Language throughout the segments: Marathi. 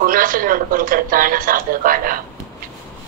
गुणाचं निरूपण करताना साधकाला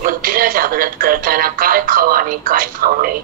बुद्धीला जागृत करताना काय खावं आणि काय खाऊ नये,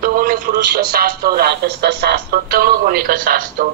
दोन्ही पुरुष कसा असतो, राजस कसा असतो, तमगुणी कसा असतो,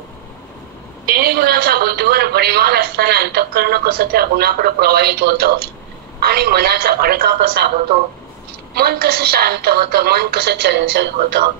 तिन्ही गुणाचा बुद्धीवर परिमाण असताना अंतःकरण कसं त्या गुणाकडे प्रवाहित होतं आणि मनाचा भडका कसा होतो, मन कसं शांत होतं, मन कसं चंचल होतं,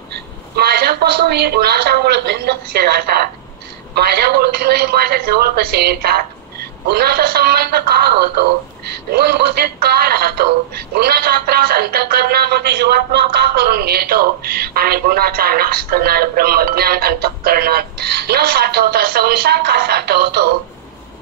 माझ्यापासून ही गुणाचा मूळ भिन्न कसे राहतात, माझ्या ओळखीने माझ्या जवळ कसे येतात, गुणाचा संबंध का होतो, गुण बुद्धीत का राहतो, गुणाचा त्रास अंतःकरणामध्ये जीवात्मा का करून घेतो आणि गुणाचा नाश करणारे ब्रह्मज्ञान अंतःकरणात न साठवता संसार का साठवतो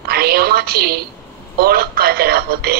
आणि यमाची ओळख का त्याला होते.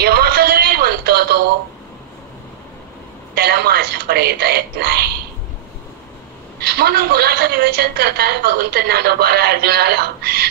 यमाचं जरी म्हणतो तो त्याला माझ्याकडे येता येत नाही. म्हणून गुणाचं विवेचन करताना भगवंत ज्ञानोबाला अर्जुनाला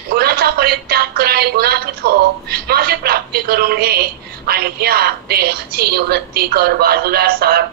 गुणाचा परित्याग कर आणि गुणातीत हो, माझी प्राप्ती करून घे आणि ह्या देहाची निवृत्ती कर, बाजूला सार.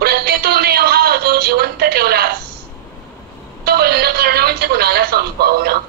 वृत्तीतून देह जो जिवंत ठेवलास तो बंद करणं म्हणजे गुणाला संपवणं,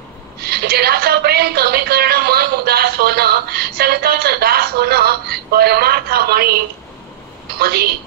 जडाचं प्रेम कमी करणं, मन उदास होणं, संताचं दास होणं, परमार्थामणी मध्ये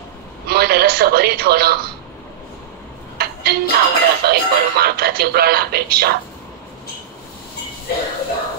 मन रसभरीत होणं अत्यंत आवडाचा आहे. परमार्थाची प्राणापेक्षा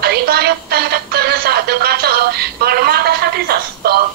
अधिकारयुक्त अंतःकरण साधकाचं परमार्थासाठीच असतं.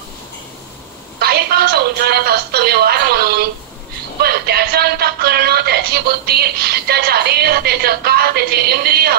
काही काळ संसारात असतं व्यवहार म्हणून, पण त्याचं अंतःकरण, त्याची बुद्धी, त्याचा देह, त्याचं काळ, त्याचे इंद्रिय,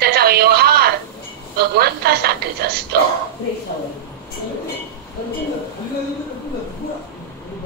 त्याचा व्यवहार भगवंतासाठीच असतो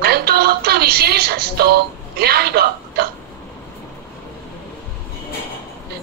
आणि तो फक्त विशेष असतो ज्ञान भक्त.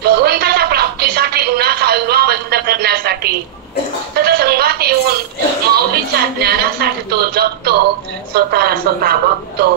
भगवंताच्या प्राप्तीसाठी गुणाचा विवाह बंद करण्यासाठी त्याच्या संघात येऊन माऊलीच्या ज्ञानासाठी तो जगतो, स्वतःला स्वतः बघतो,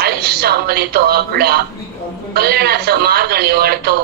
आयुष्यामध्ये तो आपला कल्याणाचा मार्ग निवडतो.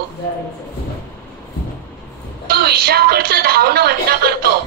तो विषयाकडचं धावणं बंद करतो,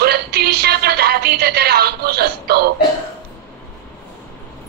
वृत्ती विषयाकडे धाती तर त्याला अंकुश असतो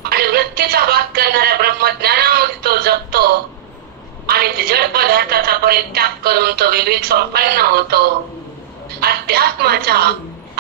आणि वृत्तीचा भाग करणाऱ्या ब्रह्मज्ञानामध्ये तो जगतो आणि जड पदार्थाचा परित्याग करून तो विवेक संपन्न होतो. अध्यात्माच्या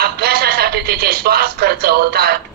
अभ्यासासाठी तिचे श्वास खर्च होतात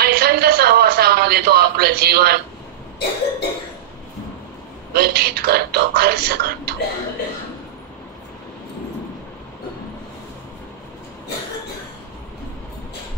आणि संत सहवासामध्ये तो आपलं जीवन व्यतीत करतो, खर्च करतो.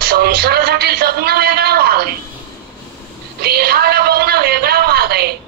संसारासाठी जगणं वेगळा भाग आहे, देहाला बघणं वेगळा भाग आहे.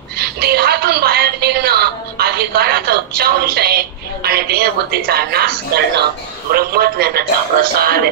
देहातून बाहेर निघणं अधिकाराचा उच्चांश आहे आणि देहबुद्धीचा नाश करणं ब्रह्मज्ञानाचा प्रसार आहे.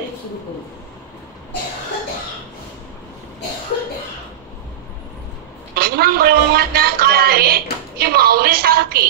म्हणून ब्रह्मज्ञान काय आहे की माऊली सांगती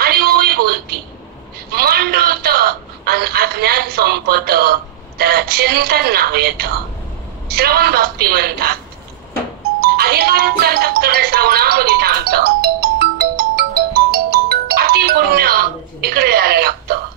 आणि ओवी बोलती, मन डोलत आणि अज्ञान संपत, त्याला चिंतन नाव येत, श्रवण भक्ती म्हणतात. अधिकारात अंतःकरण श्रवणामध्ये थांबत, अति पुण्य इकडे यायला लागतं.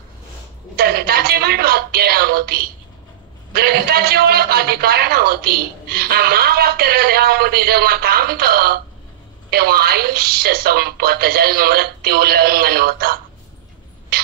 संताची भेट भाग्यानं होती, ग्रंथाची ओळख अधिकारानं होती. महावाक्य हृदयामध्ये जेव्हा थांबत तेव्हा आयुष्य संपत, जन्म मृत्यू उल्लंघन होत.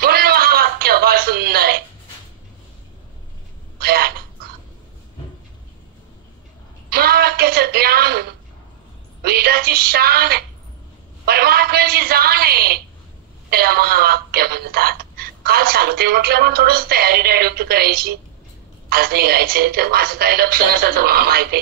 म्हणून महावाक्य फार सुंदर आहे, भयानक. महावाक्याचं ज्ञान वेदाची शान आहे, परमात्म्याची जाण आहे, त्याला महावाक्य म्हणतात. काल सांगते म्हटलं मग थोडस तयारी डायरेक्ट करायची, आज निघायचंय तर माझं काही लक्ष नसतं माहिती,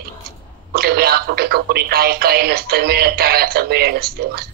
कुठे व्याप, कुठे कपडे, काय काय नसतं, मेळ टाळाचं मेळ नसते माझं.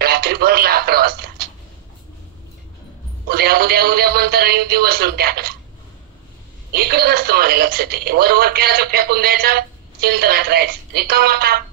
रात्री भरला 11 वाजता, उद्या उद्या उद्या म्हणता दिवस येऊन टाकला, इकडे नसतं माझ्या लक्ष. ते वर केला तर फेकून द्यायचं, चिंतनात राहायचं, रिकामा ताप.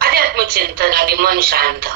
अध्यात्म चिंतन आणि मन शांत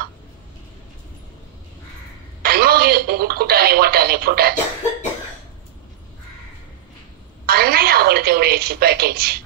आणि मग हे गुटकुटाने वटाने फुटाचे. आणि नाही आवड तेवढी याची पॅकेजची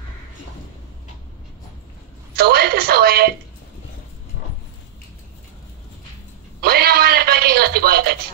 सवय तर सवय. महिना पॅकिंग असते बायकाची,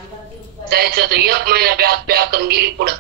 जायचं तर 1 महिना बॅग पॅक करून गेली पुढं.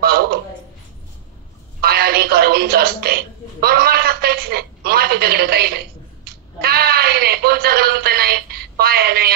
भाऊ काय अधिकार उंच असते, परमार्थात काहीच नाही, माती दगड काही नाही, काय नाही, कोणचा ग्रंथ नाही, पाया नाही,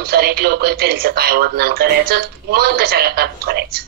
संसारिक लोक त्यांचं काय वर्णन करायचं, मन कशाला काम करायचं.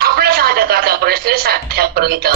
आपला साधकाचा प्रश्न साध्यापर्यंत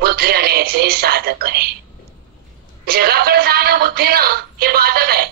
बुद्धी आणायचे हे साधक आहे. जगाकडे जाणं बुद्धीनं हे बाधक आहे,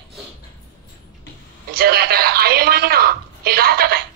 जगात आहे म्हणणं हे घातक आहे.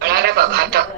कळालं का? घातक.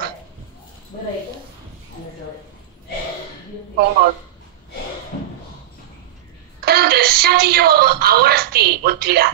कारण दृश्याची जेव्हा आवड असते बुद्धीला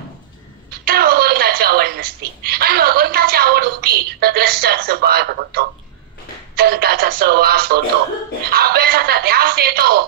तर भगवंताची आवड नसते, आणि भगवंताची आवड होती तर द्रष्टाचं बाद होतो, संताचा सहवास होतो, अभ्यासाचा ध्यास येतो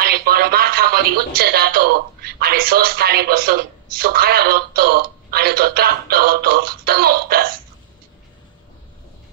आणि परमार्थामध्ये उच्च जातो आणि स्वस्थानी बसून सुखाला बघतो आणि तो त्राप्त होतो, तो मुक्त असतो.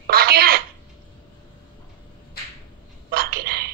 बाकी नाही, बाकी नाही.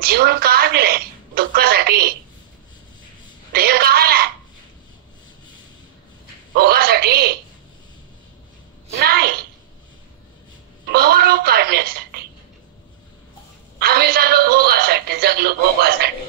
जीवन का दिलंय? दुःखासाठी. देह का आलाय? भोगासाठी नाही, भवरोग काढण्यासाठी. आम्ही चाललो भोगासाठी, जगलो भोगासाठी.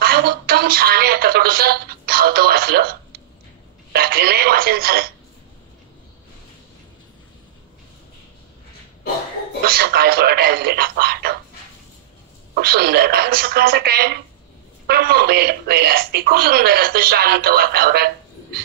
काय उत्तम छान आहे. आता थोडस धावतं वाचलं, रात्री नाही वाचन झालं. सकाळी थोडा टाइम दिला पहाट, खूप सुंदर. कारण सकाळचा टाइम ब्रह्मवेळ असते, खूप सुंदर असतं, शांत वातावरण.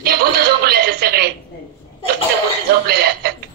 हे भूत झोपले असते सगळे, भूत झोपलेले असतात,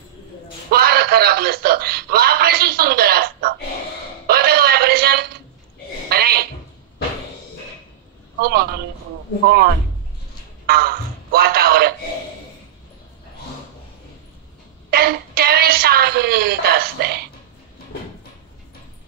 वार खराब नसतं, व्हायब्रेशन सुंदर असतं. होतं का व्हायब्रेशन? नाही. वातावरण त्यावेळेस शांत असतंय.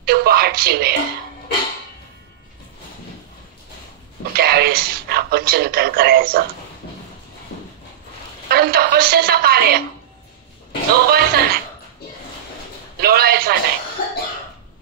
ते पहाटची वेळ, त्यावेळेस आपण चिंतन करायचं. कारण तपस्येचं कार्य झोपायचं नाही, लोळायचा नाही,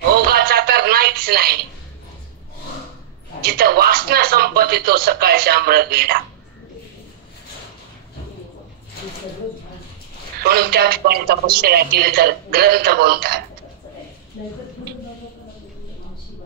भोगाचा तर नाहीच नाही. जिथं वासना संपत्ती तो सकाळच्या अमृत वेढा. म्हणून त्या ठिकाणी तपस्या केली तर ग्रंथ बोलतात.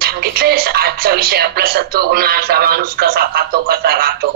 सांगितलंय आजचा विषय आपला सत्वगुणाचा माणूस कसा खातो, कसा राहतो,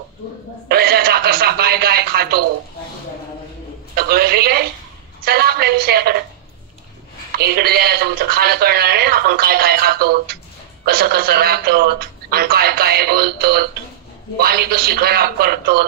रजाचा कसा काय काय खातो, सगळं लिहिलंय. चला आपल्या विषयाकडे. इकडे द्यायला तुमचं खाणं कळणार नाही, आपण काय काय खातो, कसं कसं राहतो आणि काय काय बोलतो, वाणी कशी खराब करतो,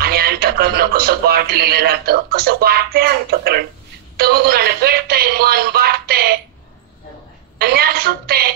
आणि अंतःकरण कसं बाटलेलं जातं, कसं बाटतंय अंतःकरण. तमगुणाने पेटतंय, मन बाटतंय, ज्ञान सुटतंय.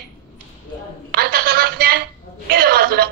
अंतःकरणात ज्ञान गेलं बाजूला,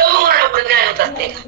तमगुणाने ज्ञान होत असते का?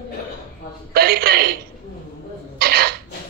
कधीतरी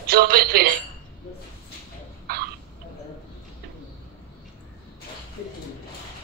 झोपेत पिणे.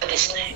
कधीच नाही.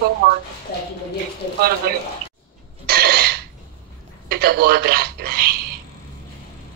तिथं बोध राहत नाही,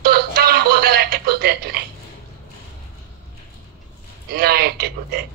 तो उत्तम बोधाला टिकू देत नाही, नाही टिकू देत.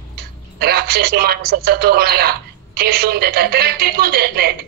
राक्षसी माणसं सत्वगुणाला ठेसून देतात, त्याला टिकू देत नाहीत,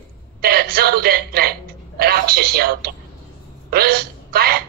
त्याला जगू देत नाहीत. राक्षसी अवतार रोज काय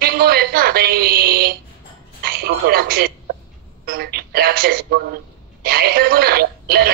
टिंगून येत ना, दैवी राक्षस गुण आहेत ना, गुण लग्न.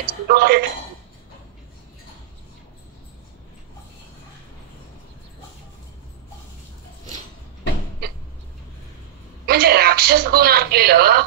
म्हणजे राक्षस गुण आपल्याला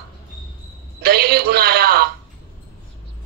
दैवी गुणाला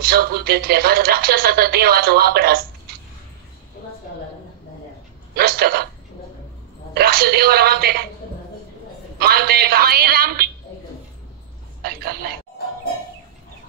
जगू देत नाही. कारण राक्षसाचा देवाचं वाकड असत नसतं का? राक्षस देवाला मानते का? मानते का?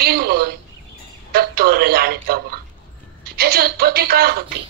तीन गुण तत्ववर जाणीत. ह्याची उत्पत्ती काय होती?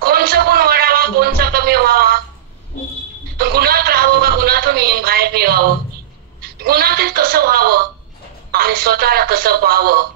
कोणचा गुण वाढावा, कोणचा कमी व्हावा, गुणात राहावं का गुणातून बाहेर निघावं, गुणातीत कसं व्हावं आणि स्वतःला कसं पाहावं,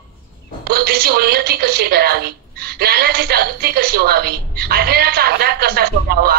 बुद्धीची उन्नती कशी करावी, ज्ञानाची जागृती कशी व्हावी, अज्ञानाचा अंधार कसा शोधावा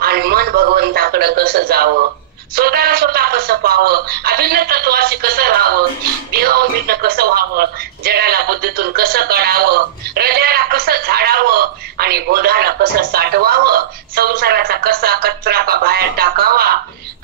आणि मन भगवंताकडे कसं जावं, स्वतःला स्वतः कसं पाहावं, अभिन्न तत्वाशी कसं राहावं, देवाभिन्न कसं व्हावं, जडाला बुद्धीतून कसं काढावं, हृदयाला कसं झाडावं आणि बोधाला कसं साठवावं, संसाराचा कसा कचरा का बाहेर टाकावा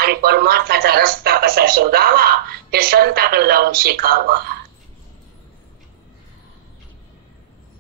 आणि परमार्थाचा रस्ता कसा शोधावा हे संताकडे जाऊन शिकावा.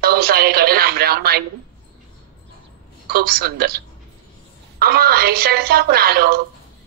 संसारीकडे ना ब्रह्माई खूप सुंदर. आम्हा ह्यासाठीच आपण आलो.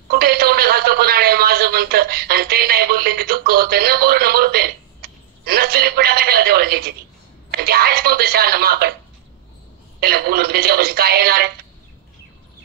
कुठे तोंड घालतो कोणाला माझं म्हणतं आणि ते नाही बोलले की दुःख होतं. न बोलणं मरते नसलेली पिढा कशाला जवळ घ्यायची ती. आणि ते आहेच कोणतं शहाणं माकड. त्याला बोलून त्याच्यापाशी काय येणार आहे,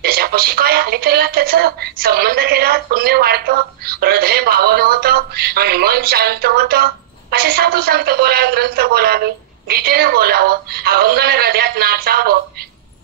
त्याच्यापाशी काय आहे त्याला त्याचा संबंध केला पुण्य वाढतं, हृदय पावन होतं आणि मन शांत होतं. असे साधू संत बोलावे, ग्रंथ बोलावे, गीतेनं बोलावं, अभंगानं हृदयात नाचावं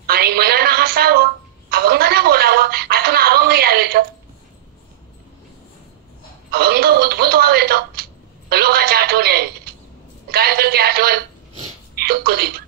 आणि मनानं हसावं, अभंगानं बोलावं. आतून अभंग यावेत, अभंग उद्भूत व्हावेत. लोकांच्या आठवणी काय करते आठवण, दुःख देते.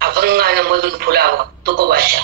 अभंगानं मधून फुलावं तुकोबाच्या,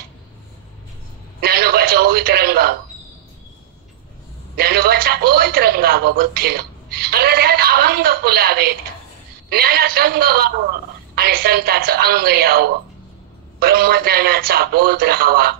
ज्ञानोबाच्या ओवीत रंगावं, ज्ञानोबाच्या ओवीत रंगावं बुद्धीनं. हृदयात अभंग फुलावेत, ज्ञानात रंग व्हावं आणि संताचं अंग यावं. ब्रह्मज्ञानाचा बोध राहावा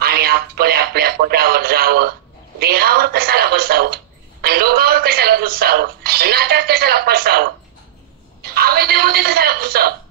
आणि आपल्या पदावर जावं. देहावर कशाला बसावं आणि लोकांवर कशाला रुसावं, नात्यात कशाला फसावं, आवेदनेमध्ये कशाला घुसावं.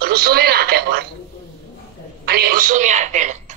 रुसून नात्यावर आणि घुसून अज्ञानात.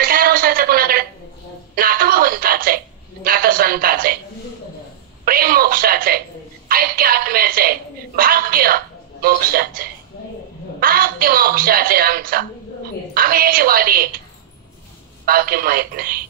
कशाला रुसायचं कोणाकडे. नातं भगवंताच आहे, नातं संताच आहे, प्रेम मोक्षाच आहे, ऐक्य आत्म्याच आहे, भाग्य मोक्षाच आहे. भाग्य मोक्षाच आहे आमचा. आम्ही याची वादी आहे. बाकी माहित नाही,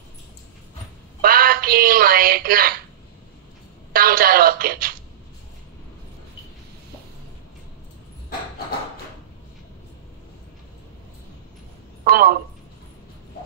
बाकी माहित नाही. सांग 4 वाक्य.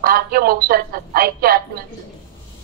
भाग्य मोक्षाचं, ऐक्य आत्म्याचं.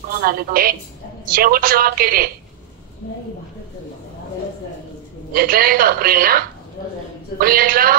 कोण आले शेवटचं वाक्य दे. घेतलं नाही का प्रेरणा, कोणी घेतलं.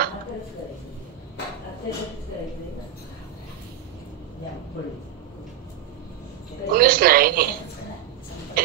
कोणीच नाही.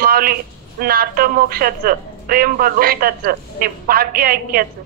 माऊली, नातं मोक्षाचं, प्रेम भगवंताचं, हे भाग्य ऐक्याचं.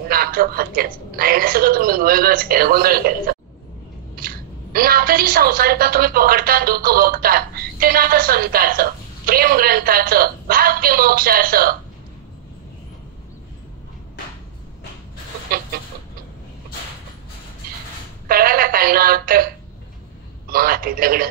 नातं भाग्याचं नाही ना, सगळं तुम्ही वेगळंच केलं, गोंधळ केलं. नातं जी संसारिका तुम्ही पकडतात, दुःख भोगतात, ते नातं संताचं, प्रेम ग्रंथाचं, भाग्य मोक्षाचं. कळालं का नातं. माती दगड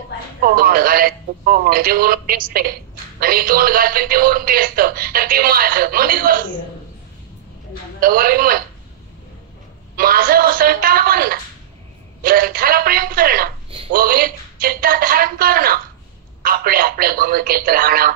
तोंड घालायचं ते वरून टेचते आणि तोंड घालते ते वरून टेचत आणि ते माझं म्हणेच बस म्हण. माझं संताला म्हणणं, ग्रंथाला प्रेम करणं, ओवीत चित्तात धारण करणं, आपल्या भूमिकेत राहणं,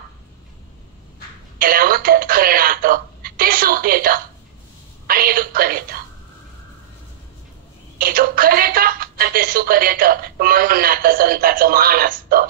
त्याला म्हणतात खरं नातं. ते सुख देत आणि हे दुःख देत. हे दुःख देत आणि ते सुख देत. म्हणून नातं संताचं महान असतं.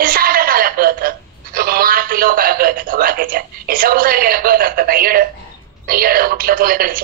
हे साधकाला कळतं, माती लोकांना कळतं का बाकीच्या. हे संसारिकाला कळत असतं का. येड उठलं कोणीकडे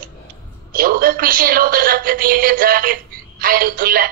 एवढं पिशे लोक जातले ते येते जातीत. हायदुल्ला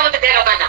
म्हणते त्या लोकांना.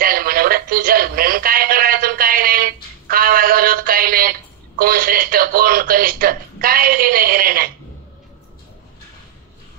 जन्म मृत्यू जन्म काय करायचं काय नाही, काय वागवलं काय नाही, कोण श्रेष्ठ कोण कनिष्ठ काय देणं घेणं नाही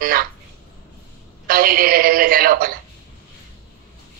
ना. काही देणं घेणं त्या लोकांना.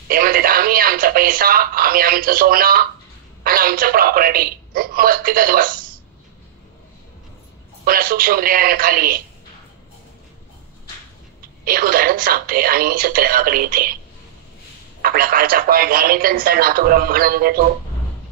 ते म्हणतात आम्ही आमचा पैसा, आम्ही आमचं सोनं आणि आमचं प्रॉपर्टी मस्तीतच बस. पुन्हा सूक्ष्म देहाने खाली आहे. एक उदाहरण सांगते आणि सत्याकडे येते. आपला कालचा पॉइंट झाला त्यांचा नातू ब्रह्मानंद देतो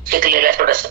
शिकलेला थोडस.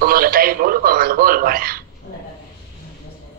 तुम्हाला ताई बोलू का म्हणून. बोल बाळ्या.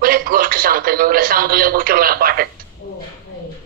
मला एक गोष्ट सांगते. मी मला सांग तुझ्या गोष्टी मला पाठत.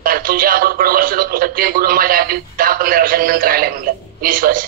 कारण तुझ्या गुरुकडे वर्ष होत ते गुरु माझ्या आधी 10-15 वर्षांनंतर आले म्हणलं, 20 वर्ष.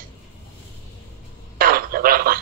म्हटलं ब्रह्मा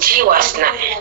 जी वासना आहे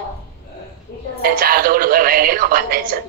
त्यांचं अर्धवट घर राहिले ना बांधायचं.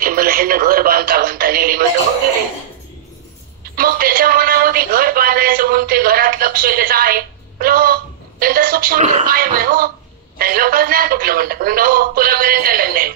ते मला ह्यांना घर बांधता गेली म्हणजे मग त्याच्या मनामध्ये घर बांधायचं म्हणून ते घरात लक्ष त्याचं आहे. हो त्यांचा सूक्ष्म कायम आहे. हो त्यांना लोकांना नाही कुठलं म्हणतात. हो तुला पर्यंत नाही.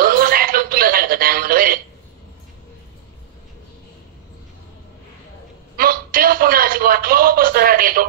2 वर्ष ऐकलं तुला झालं का नाही म्हणलं रे. मग ते पुन्हा अजिबात वापस घरात येतो.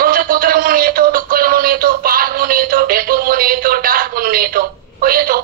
मग ते कुत्र म्हणून येतो, डुक्कर म्हणून येतो, पाल म्हणून येतो, ढेकूर म्हणून येतो, डास म्हणून येतो. येतो.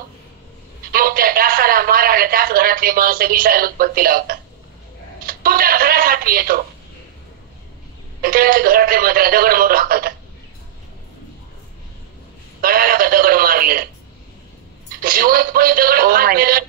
मग त्या डासाला मारायला त्याच घरातले माणसं विषारी उत्पत्ती लावतात. तो त्या घरासाठी येतो. त्याच्या घरातले मात्र दगड मारून हाकलतात. कळाला का दगड मारलेला जिवंतपणे दगड मारलेला.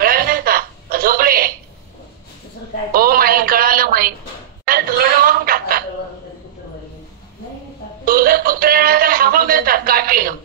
कळालं नाही का झोपले. हो माई कळालं माई. तुला मारून टाकतात. तो जर कुत्र्याला तर हाकलून देतात काठीनं.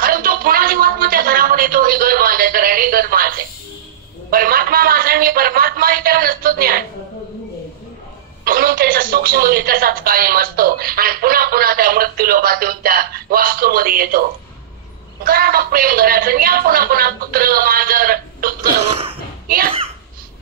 कारण तो पुन्हा जीवात्माच्या घरामध्ये येतो. हे घर माझ्याचं आणि घर माझे. परमात्मा माझा आणि परमात्मा त्याला नसतो ज्ञान. म्हणून त्याचा सूक्ष्म तसाच कायम असतो आणि पुन्हा पुन्हा त्या मृत्यू लोकात येऊन त्या वास्तूमध्ये येतो. करा मग प्रेम घराचं. या पुन्हा पुन्हा कुत्र मांजर डुक्कर या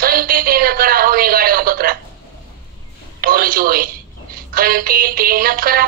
खंती ते न करा होणे गाड्या कुत्रा ओळीची होय. खंती ते न करा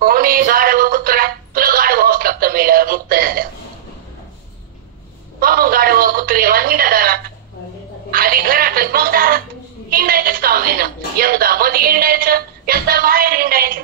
होणे गाडव कुत्रा. तुला गाडव व्हावंच लागतं मेल्यावर मुक्त झाल्यावर. मग गाडव कुत्रे वांगीला दारात आधी घरात मग दारात हिंडायचंच काम आहे ना. एकदा मध्ये हिंडायचं एकदा बाहेर हिंडायचं.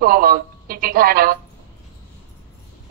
हो मग किती घाण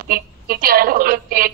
किती अनुभवते.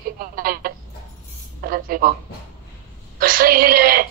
कसं लिहिलंय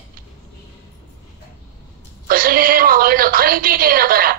कसं लिहिलंय माऊलीनं. खंती ते न करा.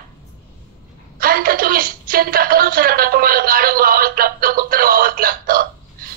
खंत तुम्ही चिंता करूच नका. तुम्हाला गाडव व्हावंच लागतं, कुत्र व्हावंच लागतं,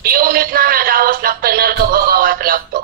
येऊन नाना जावंच लागतं, नरक भोगावाच लागतो.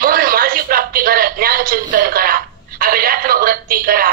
म्हणून माझी प्राप्ती करा, ज्ञान चिंतन करा, अभिलात्मक वृत्ती करा,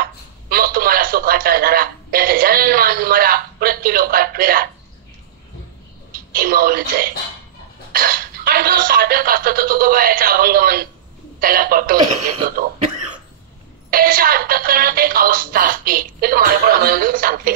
मग तुम्हाला सुखाचा धरा. नाही जन्मान मरा मृत्यू लोकात फिरा. हे माऊलीच आहे. आणि जो साधक असतो तो तुकोबायाचा अभंग म्हण त्याला पटवून घेतो. तो त्याच्या अंतःकरणात एक अवस्था असते. ते तुम्हाला प्रमाण देऊन सांगते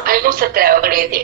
आणि मग सत्याकडे येते.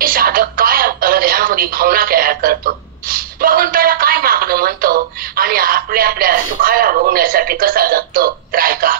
हे साधक काय हृदयामध्ये भावना तयार करतो, बघून त्याला काय मागणं म्हणतो आणि आपल्या आपल्या सुखाला बघण्यासाठी कसा जगतो तर ऐका.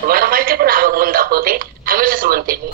तुम्हाला माहिती पण हा म्हणून दाखवते. हमेशाच म्हणते मी.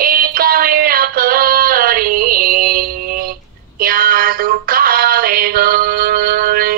एका वेळा करी या दुःखा वेगळे.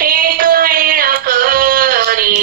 एक वेळा करी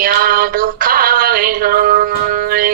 या दुःखा वेगळे.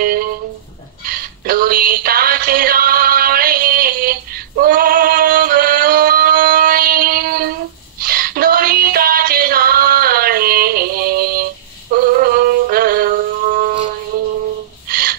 दुरिताचे जाळे दुरिताचे जाळे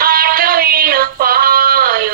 आठवीन पाय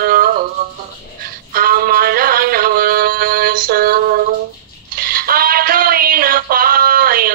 आम्हाला नवस. आठवीन पाय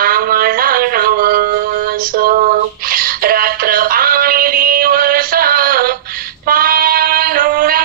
आम्हाला नवस. रात्र आणि दिवस पांडुरंगा.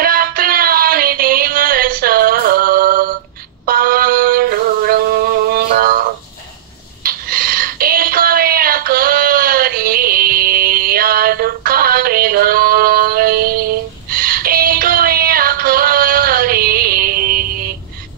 रात्र आणि दिवस पांडुरंगा. एक वेळा करी या दुःखा वेगळे. एक वेळा करी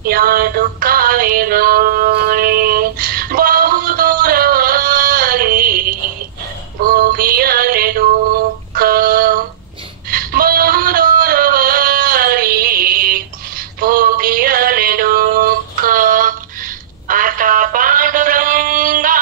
या दुःखा वेगळे. बहुदूरवरी भोगियले दुःख. बहुदूरवरी भोगियले दुःख. आता पांडुरंगा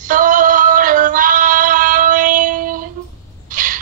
सोडवावे.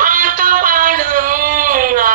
आता पांडुरंगा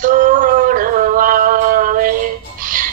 सोडवावे.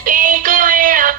एक वेळा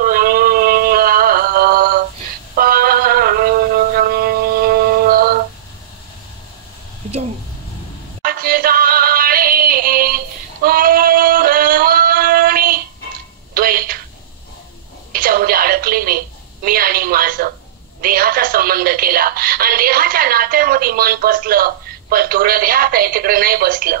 बुद्धीला, आणि देहाच्या नात्यामध्ये मन बसलं, पण तो हृदयात आहे तिकडे नाही बसलं.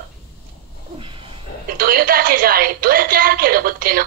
द्वैताचे जाळे द्वैत तयार केलं बुद्धीनं,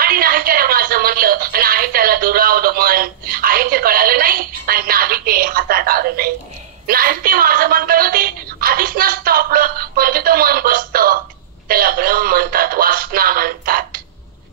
आणि नाही त्याला माझं म्हणलं, आणि आहे त्याला दुरावलं मन, आहे ते कळालं नाही, आणि नाही ते हातात आलं नाही. नाही ते माझं म्हणतं ते आधीच नसतं आपलं, पण तिथं मन बसतं. त्याला भ्रम म्हणतात, वासना म्हणतात.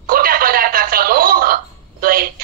खोट्या पदार्थाचा मोह द्वैत,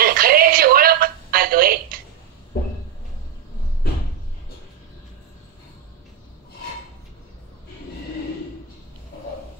आणि खऱ्याची ओळख अद्वैत.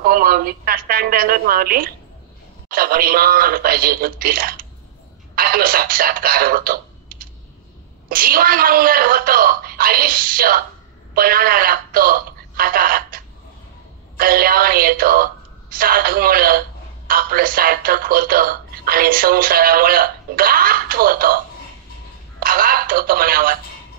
हो माऊली. दंडोत माऊली. परिमाण पाहिजे बुद्धीला. आत्मसाक्षात्कार होतो, जीवन मंगल होतं, आयुष्य पणाला लागतं, हातात कल्याण येतं, साधूमुळं आपलं सार्थक होतं, आणि संसारामुळं घात होतं, आघात होतं मनावर.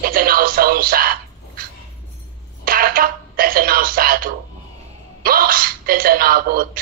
त्याचं नाव संसार, सार्थक त्याचं नाव साधू, मोक्ष त्याचं नाव बोध.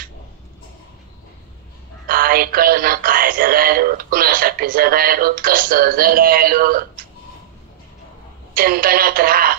काय कळणं, काय जगायलो, कुणासाठी जगायलो, कसं जगायलो. चिंतनात राहा,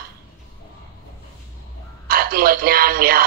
आत्मज्ञान घ्या.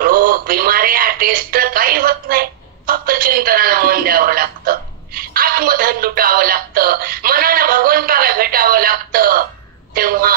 रोग बिमाऱ्या टेस्ट काही होत नाही, फक्त चिंतनाला मन द्यावं लागतं, आत्मधन लुटावं लागतं, मनानं भगवंताला भेटावं लागतं. तेव्हा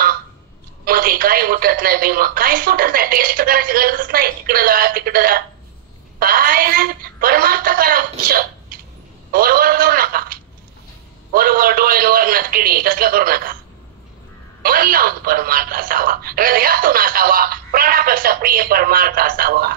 मध्ये काही उठत नाही, बिमा काही सुटत नाही, टेस्ट करायची गरजच नाही. इकडे जा तिकडे जा, काय नाही. परमार्थ करा उच्च, वरवर करू नका, वरवर डोळे वरणात किडी तसलं करू नका. मन लावून परमार्थ असावा, हृदयातून असावा, प्राणापेक्षा प्रिय परमार्थ असावा.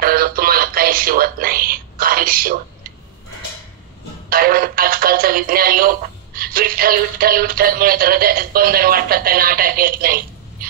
कारण तुम्हाला काही शिवत नाही, काही शिवत. कारण आजकालचं विज्ञान योग विठ्ठल विठ्ठल विठ्ठल म्हणत हृदयाचे बंधन वाटतात, त्यांना अटॅक येत नाही.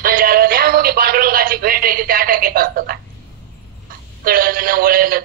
म्हणजे हृदयामध्ये पांडुरंगाची भेट आहे, तिथे अटॅक येत असतो का? कळलं वळलं.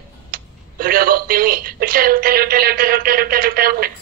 व्हिडिओ बघते मी, विठ्ठल विठ्ठल विठ्ठल विठ्ठल विठ्ठल विठ्ठल विठ्ठल.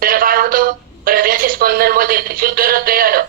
त्याला काय होतं, हृदयाचे स्पंदन मध्ये शुद्ध हृदय आलं.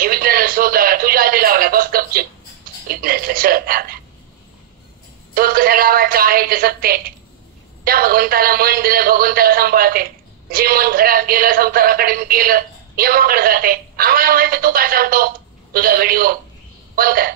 हे विज्ञान शोध तुझ्या आधी लावला, बस गपचिप. विज्ञानाचा शोध लावला. शोध कशा लावायचा आहे ते सत्य. त्या भगवंताला मन दिलं, भगवंताला सांभाळते. जे मन घरात गेलं, संसाराकडे गेलं, यमाकडे जाते. आम्हाला माहिती, तू काय सांगतो, तुझा व्हिडिओ बंद कर.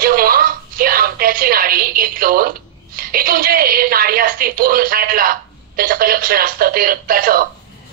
जेव्हा हे अंगठ्याची नाडी इथून जे नाडी असते पूर्ण साईडला त्याचं कनेक्शन असतं, ते रक्ताचं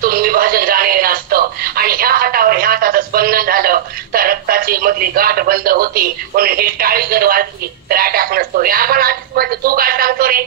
तुम विभाजन झालेलं असतं, आणि ह्या हातावर ह्या हाताचं स्पंदन झालं तर रक्ताची मधली गाठ बंद होती. म्हणून ही टाळी जर वाजली तर अटॅक नसतो. आम्हाला आधीच माहिती, तू काय सांगतो रे.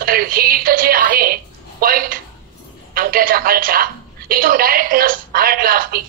तर ही इथं जे आहे पॉइंट अंगठ्याच्या खालचा, इथून डायरेक्ट नस हार्टला असती,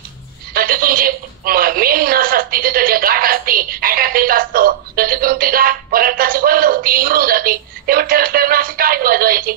आणि तिथून जे मेन नस असते तिथं जे गाठ असते अटॅक देत असतो, तर तिथून ती गाठ रक्ताची बंद होती, इरून जाते. ते विठ्ठल अशी टाळी वाजवायची,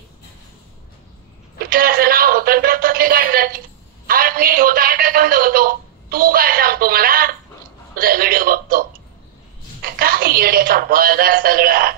विठ्ठलाचं नाव होतं, रक्तातली गाठ जाते, हार्ट नीट होता, अटॅक बंद होतो. तू काय सांगतो मला, तुझा व्हिडिओ बघतो. काय येड्याचा बाजार सगळा.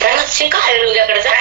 त्याला शिकायला उद्याकडे जा.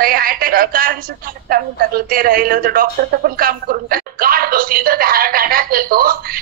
अटॅकचे कारण सुद्धा सांगून टाकलं, ते राहिलं होतं, डॉक्टरचं पण काम करून टाकलं. गाठ बसली तर हार्ट अटॅक येतो,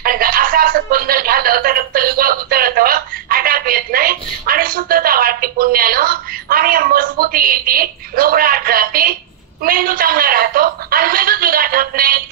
आणि असं बंधन झालं तर रक्त उतरत, अटॅक येत नाही, आणि शुद्धता वाढते पुण्यानं, आणि मजबूती येते, घबराट राहते, मेंदू चांगला राहतो, आणि मेंदूची गाठ होत नाही.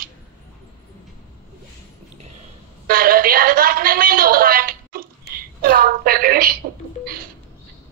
हृदयात गाठ नाही, मेंदू गाठ.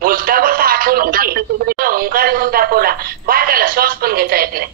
बोलता बोलता आठवण ओंकार घेऊन दाखवला. बायकाला श्वास पण घेता येत नाही.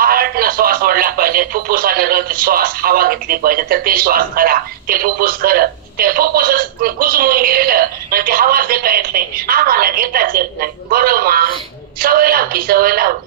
हार्ट ना श्वास वाढला पाहिजे, फुफ्फुसाने श्वास हवा घेतली पाहिजे, तर ते श्वास खरा, ते फुफ्फुस खरं. ते फुफ्फुस कुजमून गेलेलं, आणि ते हवाच घेता येत नाही. आम्हाला घेताच येत नाही. बरोबर, सवय लाव की, सवय लाव.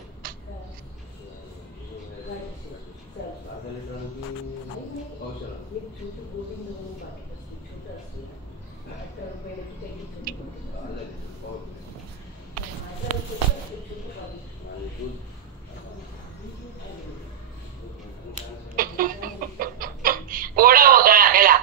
गोडा वगळा ह्याला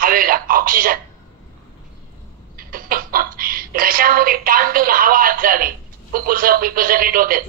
हवेला ऑक्सिजन घशामध्ये ताण देऊन हवा आत जावी, फुफ्फुस पिप्पस नीट होते.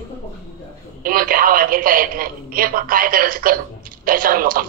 मग ते हवा घेता येत नाही. हे बघ काय करायचं कर, काय सांगू नका.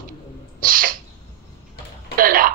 चला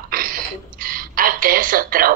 अध्याय 17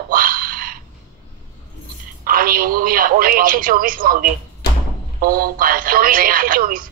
आणि ओवी 124 माऊली. हो काल 24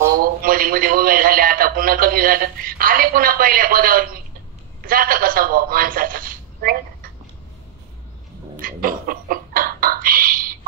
हो मध्ये मध्ये ओव्या झाल्या, आता पुन्हा कमी झालं, आले पुन्हा पहिल्या पदावर. मी जात कसा भाऊ माणसाचा.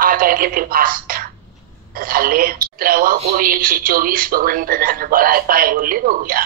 आता किती फास्ट झाले. 17 ओवी 124 पर्यंत झालं. बळा काय बोलले बघूया.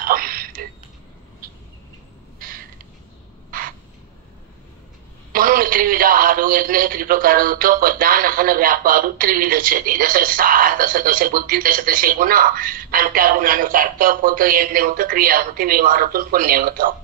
म्हणून त्रिविध आहार यज्ञ त्रिप्रकार तपदान हन व्यापार त्रिविध छेदे. जसं साह तसं तसे बुद्धी तसे तसे गुण, आणि त्या गुणानुसार तप होतं, यज्ञ होतं, क्रिया होते, व्यवहारातून पुण्य होतं.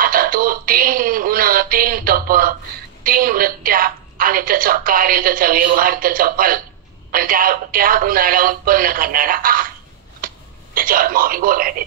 आता तो 3 गुण, 3 तप, 3 वृत्त्या आणि त्याचं कार्य, त्याचा व्यवहार, त्याचं फल, आणि त्या गुणाला उत्पन्न करणारा आहार, त्याच्यावर माऊली बोलायला.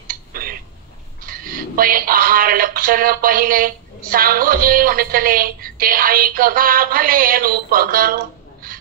आहार लक्षण पहिले सांगो जे म्हणतले, ते ऐक गा भले रूप करू.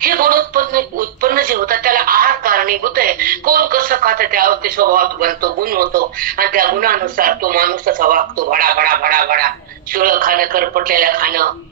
हे गुण उत्पन्न जे होतात त्याला आहार कारणीभूत आहे. कोण कसं खातं त्यावर ते स्वभावात बनतो, गुण होतो, आणि त्या गुणानुसार तो माणूस तसा वागतो. भडा भडा भडा भडा शिळ खाणं, करपटलेलं खाणं,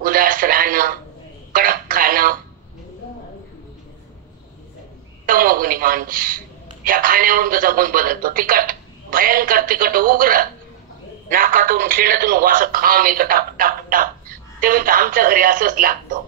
उदास राहणं, कडक खाणं, तमोगुणी माणूस. ह्या खाण्यावरून त्याचा गुण बदलतो. तिखट, भयंकर तिखट, उग्र, नाकातून खेळातून वास खाम येतो, टाप टाप टाप. ते म्हणतात आमच्या घरी असंच लागतो.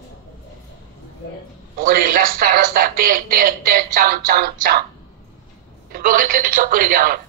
घरी रस्ता रस्ता, तेल तेल तेल, चाम चाम चाम. बघितले तर चक्करी द्या म्हणा,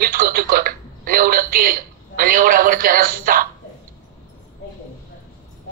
इतकं तिखट आणि एवढं तेल आणि एवढा वरचा रस्ता.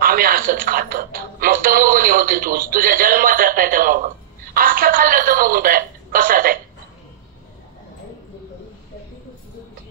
आम्ही असंच खातो. मग तमोगुणी होते. तुझ्या जन्मात जात नाही तमोगुण. असलं खाल्लं तमोगुण कसा जाईल.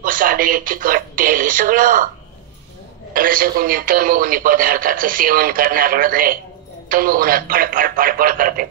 मसाले, तिखट, तेल हे सगळं रजगुणी तमोगुणी पदार्थाचं सेवन करणार हृदय तमोगुणात फडफड फडफड करते.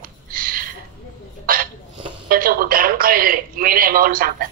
त्याचं उदाहरण काय मी नाही, माऊली सांगतात.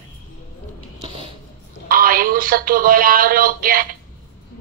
आयु सत्व बल आरोग्य,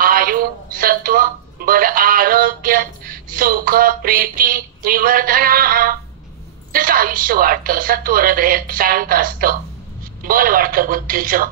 आयु सत्व बल आरोग्य, सुख प्रीती विवर्धना. त्याचं आयुष्य वाढतं, सत्व हृदय शांत असतं, बल वाढतं बुद्धीचं.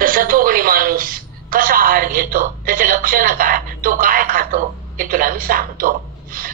तर सत्वगुणी माणूस कसा आहार घेतो, त्याचे लक्षण काय, तो काय खातो हे तुला मी सांगतो.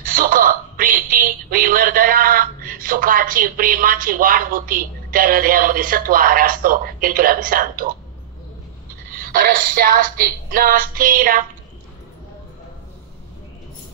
सुख प्रीती विवर्धना, सुखाची प्रेमाची वाढ होती, त्या हृदयामध्ये सत्व आहार असतो हे तुला मी सांगतो. रस्या स्थिना स्थिरा,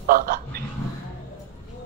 बघा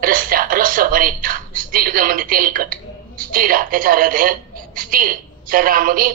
रस्त्या रसभरित, स्निग्ध म्हणजे तेलकट, स्थिरा त्याच्या हृदय स्थिर. शरीरामध्ये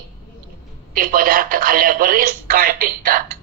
ते पदार्थ खाल्ल्या बरेच काळ टिकतात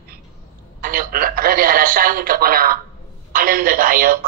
आणि हृदयाला शांतपणा, आनंददायक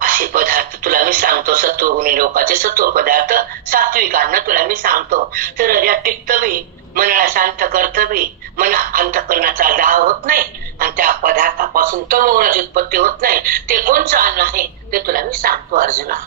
असे पदार्थ तुला मी सांगतो. सत्वगुणी लोकांचे सत्व पदार्थ, सात्विक अन्न तुला मी सांगतो. तर हृदयात टिकतं बी, मनाला शांत करतं बी, मना अंतःकरणाचा दाह होत नाही, आणि त्या पदार्थापासून तमोगुणाची उत्पत्ती होत नाही. ते कोणचं अन्न आहे ते तुला मी सांगतो अर्जुना.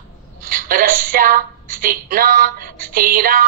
रस्या स्थिना स्थिरा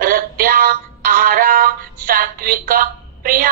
हृदया आहारा सात्विक प्रिय.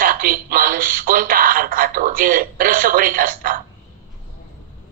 सात्विक माणूस कोणता आहार खातो, जे रसभरित असतात,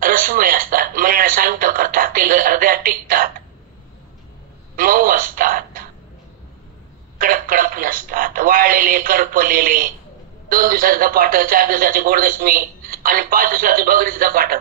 रसमय असतात, मनाला शांत करतात, ते हृदयात टिकतात, मऊ असतात, कडक कडक नसतात, वाळलेले करपलेले. 2 दिवसाचे धपाट, 4 दिवसाचे गोडदशमी आणि 5 दिवसाचे बगरीचे धपाट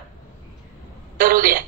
धरू द्या.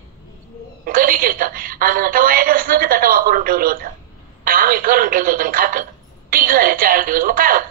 कधी केलं आणि तवा एकच नव्हते का, तवा करून ठेवलं होतं, आम्ही करून ठेवतो आणि खात. ठीक झाले 4 दिवस, मग काय होत,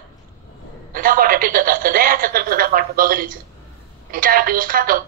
धपाट टिकत असतं. दयाचं करतं धपाट बगरीचं, 4 दिवस खातो.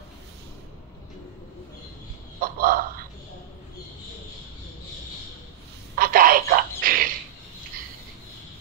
आता ऐका.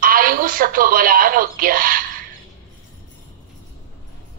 आयु सत्व बल आरोग्य,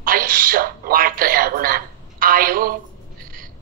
आयुष्य वाढतं ह्या गुणात. आयु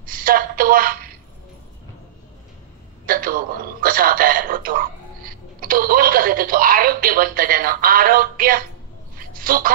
सत्व, तत्वगुण कसा तयार होतो, तो बोल कसा येतो, आरोग्य बनतं त्यानं. आरोग्य सुख,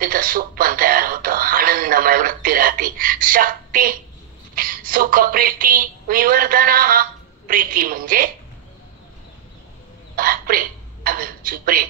तिथं सुख पण तयार होतं, आनंदमय वृत्ती राहते. शक्ती, सुख प्रीती विवर्धना. प्रीती म्हणजे प्रेम, अभिरुची प्रेम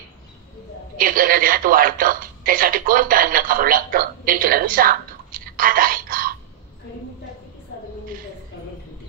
हे हृदयात वाढतं. त्यासाठी कोणतं अन्न खावं लागतं हे तुला मी सांगतो. आता ऐका.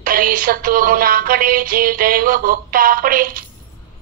तरी सत्वगुणाकडे जे दैव भोगता पडे,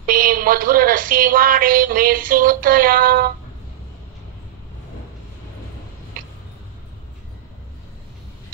ते मधुर रसी वाडे मेचुतया.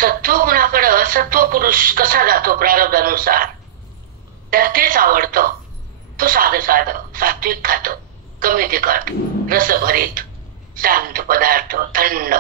सत्वगुणाकडं सत्व पुरुष कसा जातो प्रारब्धानुसार, त्याला तेच आवडतं. तो साधं साधं सात्विक खातो, कमी तिखट, रसभरीत शांत पदार्थ, थंड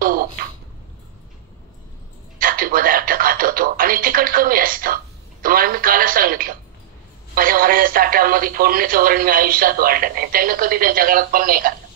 तूप, सात्विक पदार्थ खातो तो. आणि तिखट कमी असतं. तुम्हाला मी कालच सांगितलं, माझ्या महाराजाच्या ताटामध्ये फोडणीचं वरण मी आयुष्यात वाढलं नाही. त्यांना कधी त्यांच्या घरात पण नाही खाल्लं.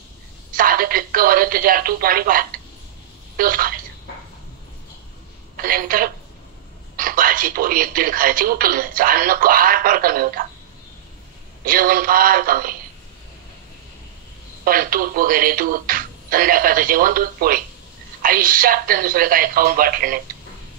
साधं फिक्क वरण, त्याच्यावर तूप आणि भात, तोच खायचं. नंतर भाजी पोळी 1-1.5 खायची, उठून जायचं. अन्न आहार फार कमी होता, जेवण फार कमी. पण तूप वगैरे, दूध, संध्याकाळचं जेवण, दूध पोळी. आयुष्यात त्यांनी दुसरे काही खाऊन वाटले नाहीत.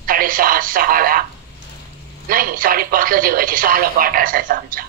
6:30 नाही 5:30 जेवायचे. 6ला पाठ असायचा आमचा.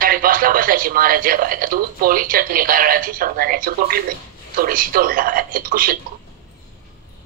5:30 बसायचे महाराज जेवायला. दूध पोळी, चटणी कारळाची, शेंगदाण्याची, कुठली नाही, थोडीशी तोंड लावायला, इतकू शिकू.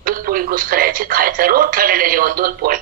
दूध पोळी कुस करायचे, खायचं. रोज ठरलेलं जेवण दूध पोळी.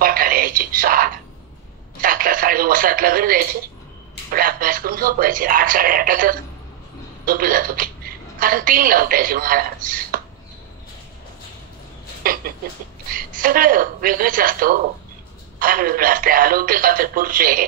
पाठाला यायचे 6ला. 7ला 7:15 घरी जायचे. पुढे अभ्यास करून झोपायचे. 8-8:30 झोपी जात होते, कारण 3ला उठायचे महाराज. सगळं वेगळंच असतं, फार वेगळं असतं. अलौकिकाचे पुरुष आहे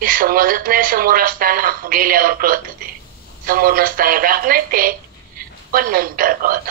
ते समजत नाही. समोर असताना गेल्यावर कळत ते, समोर नसताना जात नाही ते, पण नंतर कळत.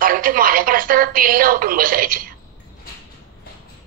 कारण ते माझ्याकडे असताना 3ला उठून बसायचे.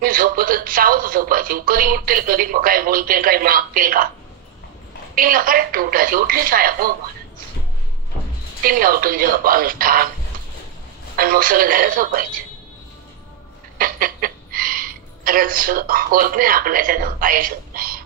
मी झोपत सावध झोपायचे. कधी उठतील, कधी काय बोलतील, काही मागतील का. 3ला करेक्ट उठायचे. उठली छाया हो महाराज. 3ला उठून जप अनुष्ठान आणि मग सगळं झालं झोपायचे. खरंच होत नाही आपल्याच्यानं, काहीच होत नाही.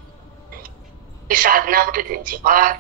ही साधना होती त्यांची फार.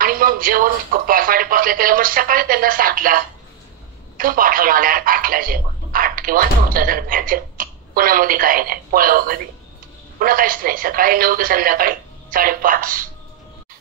आणि मग जेवण 5:30 केलं. मग सकाळी त्यांना 7ला किंवा पाठवून आल्यावर 8ला जेवण. 8 किंवा 9च्या दरम्यान. पुण्यामध्ये काही नाही, पोळ्या वगैरे पुन्हा काहीच नाही. सकाळी 9 ते संध्याकाळी 5:30.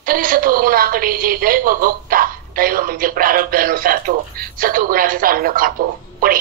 तरी सत्वगुणाकडे जे दैव भोगता, दैव म्हणजे प्रारब्धानुसार तो सत्वगुणाचंच अन्न खातो. पुढे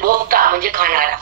भोगता म्हणजे खाणारा,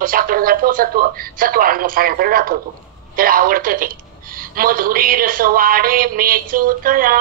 कशाकडे जातो, सत्व अन्न खाण्याकडे जातो तो, त्याला आवडतं ते. मधुरी रस वाढे मेचुतया.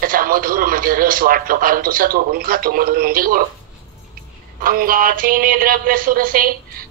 त्याचा मधुर म्हणजे रस वाटतो, कारण तो सत्वगुण खातो. मधुर म्हणजे गोड. अंगाचे नेद्रव्य सुरसे,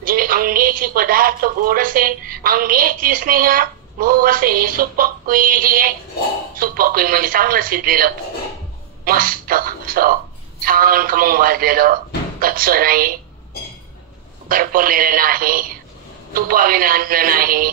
जे अंगेची पदार्थ गोडसे, अंगेची स्नेह भोवसे, सुपक्वी जी. सुपक्वी म्हणजे चांगलं शिजलेलं, मस्त असं छान खमंग भाजलेलं, कच्च नाही, करपलेलं नाही, तुपाविना अन्न नाही.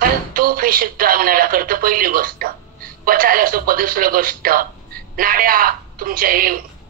कारण तूप हे शुद्ध अन्नाला करतं पहिली गोष्ट. पचायला सोपं दुसरं गोष्ट. नाड्या तुमच्या हे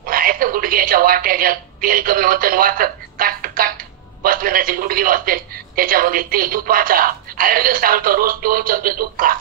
आहेत ना गुडघ्याच्या वाट्या, ज्या तेल कमी होतं वाचत काट काट बसण्याची गुडघे वाचते, त्याच्यामध्ये ते तुपाचा आयुर्वेद सांगतो रोज 2 चमचे तूप खा.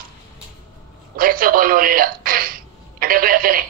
घरचं बनवलेलं, डब्याचं नाही.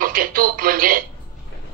मग ते तूप म्हणजे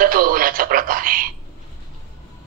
तत्वगुणाचा प्रकार आहे.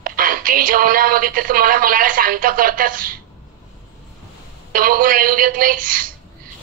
आणि ते जेवणामध्ये त्याच मनाला शांत करताच, तमोगुण येऊ देत नाहीच.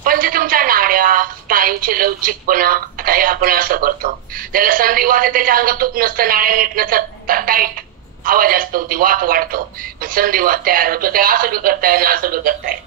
पण जे तुमच्या नाड्या, स्नायूचे लवचिकपणा, आता हे आपण असं करतो, त्याला संधिवात आहे, त्याच्या अंगात तूप नसतं, नाड्या नीट नसतात, टाईट हवा जास्त होती, वात वाढतो, संधिवात तयार होतो. त्याला असं बी करताय ना असं बी करताय.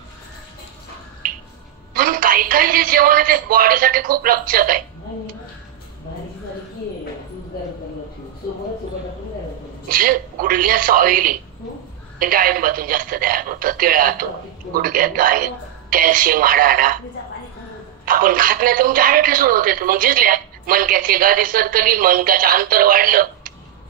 म्हणून काही काही जे जेवण आहे ते बॉडीसाठी खूप रक्षक आहे. जे गुडघ्याचं ऑइल आहे डाळिंबातून जास्त तयार होतं, तिळातून, गुडघ्यात आहे कॅल्शियम हाडाला. आपण खात नाही तर तुमच्या हाडं ठिसूळ होते. मग झिजल्या, मणक्याची गादी सरकली, मणक्याचं अंतर वाढलं,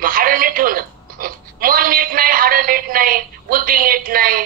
मग हाडं नीट ठेवणं. मन नीट नाही, हाडं नीट नाही, बुद्धी नीट नाही,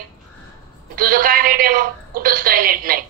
तुझं काय नीट आहे, मग कुठंच काय नीट नाही.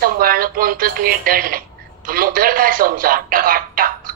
सांभाळणं कोणतंच नीट धड नाही. मग धड काय संसार, टकाटक,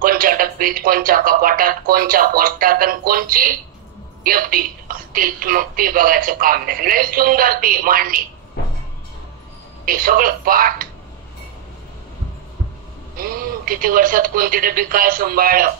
कोणच्या डब्बीत, कोणच्या कपाटात, कोणच्या पोस्टात आणि कोणची एफडी, मग ते बघायचं काम नाही. लय सुंदर ती मांडणी, ते सगळं पाठ. किती वर्षात कोणती डब्बी काय सांभाळलं,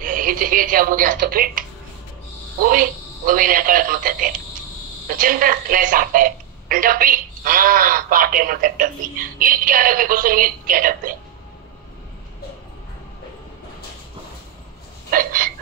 हे त्यामध्ये असतं फिट. गोवी नाही कळत म्हणतात ते, चिंता नाही सांगताय. डब्बी पाटे म्हणतात डब्बी, इतक्या डब्बी बसून इतक्या डब्बे.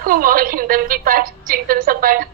दंबी पाठ, चिंतन सपाट.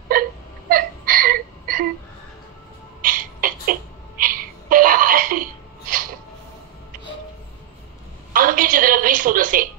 अंगेचे द्रव्य सुरसे.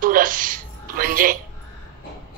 सुरस म्हणजे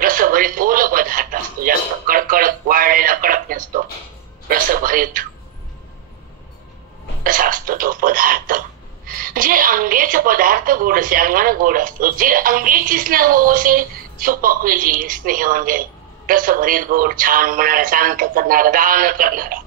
रसभरीत ओल पदार्थ असतो, जास्त कडकडक वाळलेला कडक नसतो, रसभरीत असा असतो तो पदार्थ. जे अंगेचे पदार्थ गोड असे, अंगाने गोड असतो. जे अंगेची स्नेह असे सुपक्वेची स्नेह म्हणजे रसभरीत गोड, छान, मनाला शांत करणारा, दान करणारा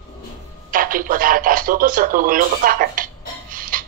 सात्विक पदार्थ असतो, तो सत्वगुण लोक खातात.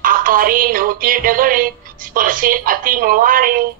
आकारे नव्हती डगळे, स्पर्शे अति मवाळे.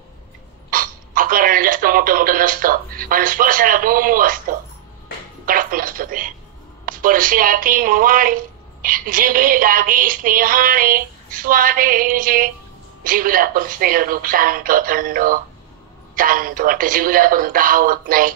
आकाराने जास्त मोठं मोठं नसतं आणि स्पर्शाला मऊ मऊ असतं, कडक नसतं ते. स्पर्शे अति मवाळे, जिभे लागे स्नेहाने स्वादे जे. जिभेला पण स्नेहरूप शांत थंड शांत वाटत, जिभेला पण दाह होत नाही.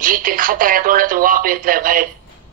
जी ते खाताना तोंडातून वाफ येत नाही बाहेर.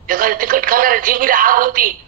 एखादं तिखट खाणार जिभेला आग होती,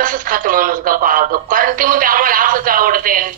तसंच खातो माणूस गप्पा गप, कारण ते म्हणते आम्हाला असंच आवडतंय.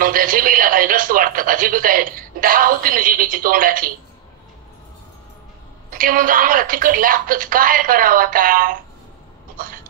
मग त्या जिभेला काही रस वाटतं का? जिभे काय दाह होती ना जिभेची तोंडाची. ते म्हणतो आम्हाला तिखट लागतच, काय करावं आता?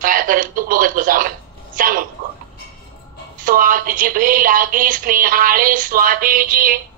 काय करत तू बघत बस, आम्हाला सांगू नको. स्वाद जिभे लागे स्नेहाळे स्वादे जे.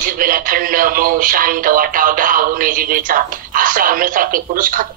जिभेला थंड मऊ शांत वाटाव, दाह होणे जिभेचा असा नसा ते पुरुष खातो.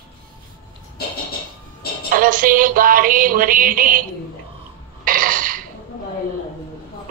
रसे गाडे वरीडी.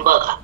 बघा,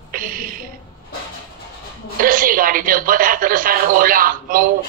रसे गाडी ते पदार्थ रसाने ओला मऊ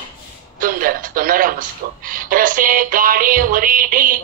सुंदर असतो, नरम असतो. रसे गाडे वरीडी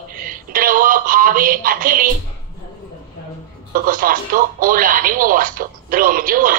द्रव भावे अथली. तो कसा असतो? ओला आणि मऊ असतो. द्रव म्हणजे ओला.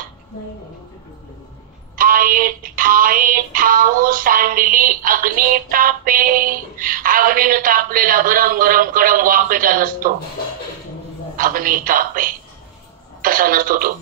ठाये ठाये ठाओ सांडली अग्नी तापे. अग्नीने तापलेला गरम गरम कडम वाफेचा नसतो, अग्नी तापे तसा नसतो तो.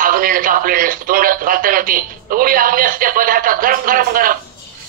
अग्नीने तापलेला नसतो, तोंडात घालताना ते एवढी अग्नी असते त्या पदार्थात, गरम गरम गरम.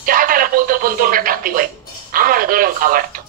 त्या हाताला पोहतं पण तोंडात टाकते बाई, आम्हाला गरम खा वाटतं.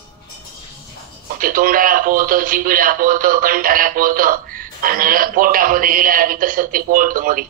मग ते तोंडाला पोहतं, जिभेला पोहतं, कंठाला पोहतं आणि पोटामध्ये गेल्याला बी तसं ते पोळतं मध्ये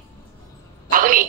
अग्नी.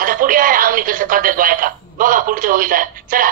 आता पुढे आहे अग्नी कसं खातात बायका, बघा पुढच्या होईचा. चला.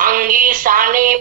अंगी साने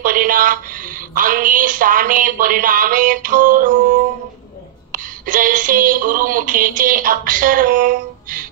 परिणामे थोरू. जैसे गुरुमुखीचे अक्षर,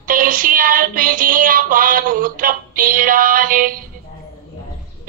तैसी अल्पेजी अपानु तृप्तीला आहे.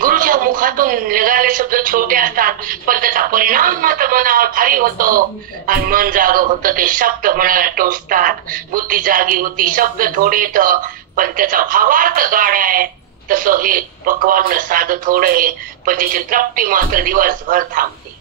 गुरुच्या मुखातून निघाले शब्द छोटे असतात, पण त्याचा परिणाम मात्र मनावर भारी होतो आणि मन जाग होतं. ते शब्द मनाला टोचतात, बुद्धी जागी होती. शब्द थोडे येतं पण त्याचा भावार्थ गाढ आहे. तसं हे पक्वान साध थोडे पण त्याची तृप्ती मात्र दिवसभर थांबते.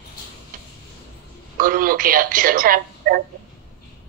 गुरुमुखी अक्षर.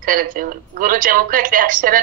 खरंच गुरुच्या मुखातले अक्षर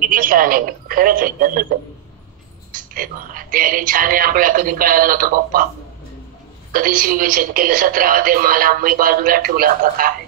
किती छान आहे, खरंच आहे, तसंच आहे. त्याने छान आहे. आपल्याला कधी कळालं नव्हतं पप्पा, कधीच विवेचन केलं. 17वा अध्याय मला मी बाजूला ठेवला होता. काय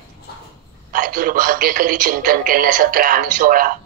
काय दुर्भाग्य, कधी चिंतन केलं 17 आणि 16.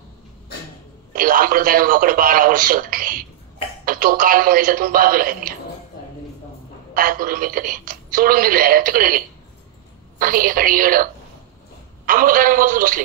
अमृताने मोकड 12 वर्ष घातले, तो काल मग याच्यातून बाजूला गेला. काय करू मी तरी, सोडून दिलं, तिकडे गेले आणि इकडे येड अमृताने मोजून बसले.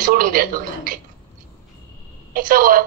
सोडून द्या तुम्ही सवय.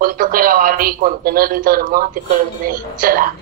कोणतं करावं आधी कोणतं नंतर मग ते कळत नाही. चला.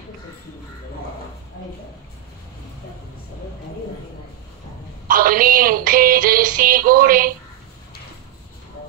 अग्नी मुखे जैसी गोडे.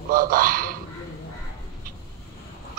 बघा,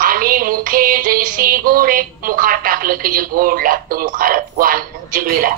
आणि मुखे जैसी गोडे, मुखात टाकलं की जे गोड लागतं मुखाला, वान जिभेला.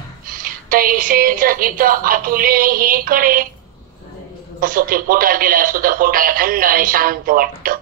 तैसेच हित अतुले ही कडे. असं ते पोटात गेला सुद्धा पोटाला थंड आणि शांत वाटतं.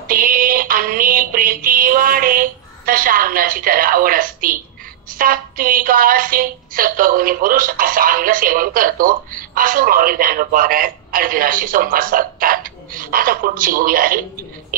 ते अन्नी प्रीती वाढे, तशा अन्नाची त्याला आवड असती. सात्विकासे सत्वगुणी पुरुष असं अन्न सेवन करतो, असं माऊली ज्ञानोबा महाराज अर्जुनाशी संवाद साधतात. आता पुढची ओवी आहे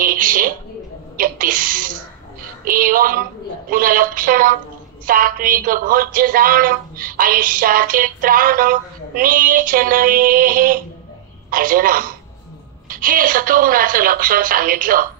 131. एवं गुणलक्षण सात्विक भोज्य जाण, आयुष्याचे त्राण नीच नये. अर्जुना, हे सत्वगुणाचं लक्षण सांगितलं.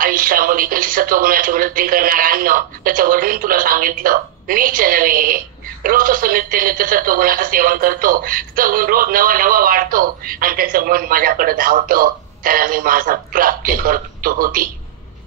आयुष्यामध्ये कशी सत्वगुणाची वृद्धी करणार अन्न त्याचं वर्णन तुला सांगितलं. नीच नव्हे, रोज तसं नित्य नित्य सत्वगुणाचं सेवन करतो, सत्वगुण रोज नवा नवा वाढतो आणि त्याचं मन माझ्याकडे धावतं, त्याला मी माझा प्राप्ती करतो होती,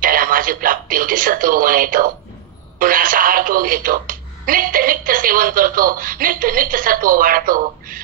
त्याला माझी प्राप्ती होती, सत्वगुण येतो म्हणून असा आहार तो घेतो, नित्य नित्य सेवन करतो, नित्य नित्य सत्व वाढतो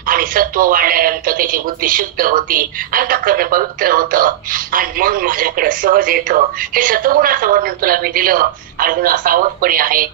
आणि सत्व वाढल्यानंतर त्याची बुद्धी शुद्ध होती, अंतःकरण पवित्र होतं आणि मन माझ्याकडे सहज येतं. हे सत्वगुणाचं वर्णन तुला मी दिलं. अर्जुना सावधपणे आहे,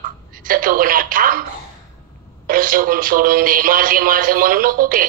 सत्वगुणात थांब, रजोगुण सोडून दे, माझे माझं म्हणू नको. ते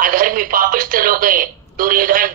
अधर्मी पापिष्ट लोक आहे दुर्योधन,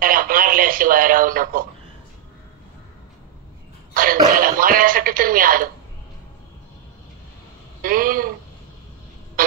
त्याला मारल्याशिवाय राहू नको, कारण त्याला मारण्यासाठी तर मी आलो.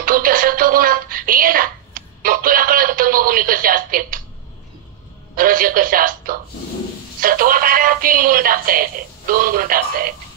तू त्या सत्वगुणात ये ना, मग तुला कळत तमोगुणी कसे असते, रज कसे असतो. सत्वात आल्यावर 3 गुण टाकता येते, 2 गुण टाकता येते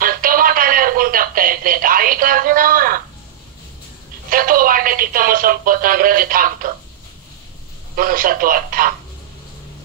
आणि तमात आल्यावर गुण टाकता येते. ऐक अर्जुना, सत्व वाढलं की तम संपत आणि रज थांबत, म्हणून सत्वात थांब.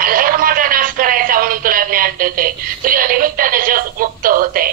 आणि धर्माचा नाश करायचा म्हणून तुला ज्ञान देते, तुझ्या निमित्ताने जग मुक्त होते,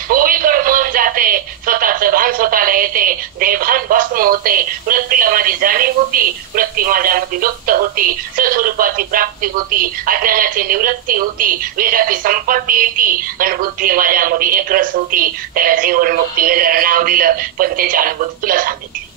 होळीकडे मन जाते, स्वतःचं भान स्वतःला येते, देहभान भस्म होते, वृत्तीला माझी जाणीव होती, वृत्ती माझ्यामध्ये लुप्त होती, सस्वरूपाची प्राप्ती होती, अज्ञानाची निवृत्ती होती, वेदाची संपत्ती येते आणि बुद्धी माझ्यामध्ये एकरस होती. त्याला जीवन मुक्ती वेदाला नाव दिलं, पण त्याची अनुभूती तुला सांगितली.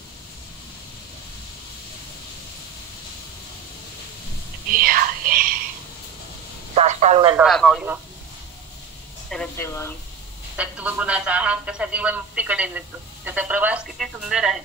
सत्वगुणाचा आहार कसा जीवन मुक्तीकडे नेतो, त्याचा प्रवास किती सुंदर आहे,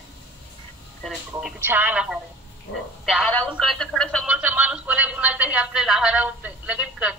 किती छान आहार आहे. त्या आहारावरून कळतं खरं समोरचा माणूस कोण्या गुणाचाही आपल्याला आहार आवडतोय, लगेच कळत.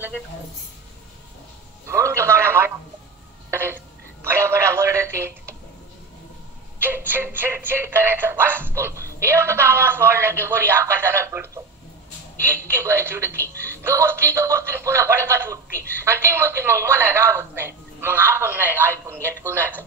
लगेच भडाभडा वरडते, छिड छिड छिड करायचं, वाचकून एवढा आवाज वाढला की वरी आकाशाला भिडतो, इतकी बाय चिडती, गवसती पुन्हा भडकाच उठती आणि ती म्हणते मग मला राहत नाही, मग आपण नाही ऐकून घेत कुणाचं.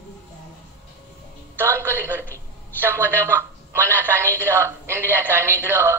सहन कधी करते संवदमा, मनाचा निग्रह, इंद्रियाचा निग्रह,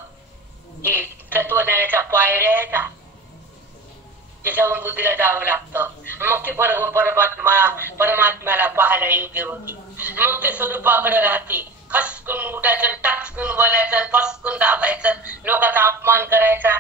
हे तत्वज्ञानाच्या पायऱ्या आहेत का, त्याच्यावरून बुद्धीला जावं लागतं. मग ती परमात्म्याला पाहायला योग्य होती, मग ते स्वरूपाकडे राहते. खसकून उठायचं, टाचकून बोलायचं, पसकून दाबायचं, लोकांचा अपमान करायचा,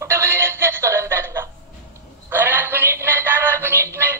कुठं बी तेच करून तुला. घरात पण येत नाही, दारात पण येत नाही,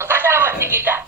कशाला वाटते गीता.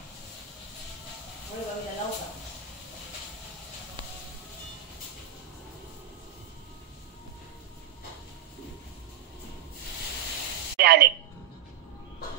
आले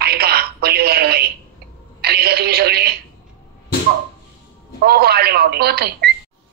ऐका, बोलीवर बाई आले का तुम्ही सगळे? हो आले माऊली. होत आहे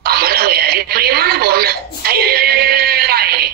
आम्हाला वयाचे प्रेमान बोलणं काय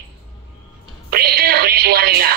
ब्रेक दे ना, ब्रेक वाणीला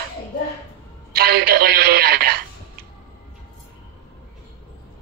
शांतपणा म्हणून आता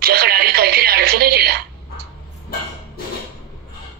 जकडे आली काहीतरी अडचण आहे तिला,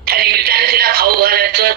त्या निमित्ताने तिला खाऊ घालायचं,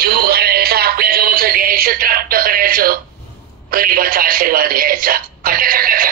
जीव घालायचा, आपल्या जवळचं द्यायचं, प्राप्त करायचं, गरीबाचा आशीर्वाद घ्यायचा, कटाकटाचा.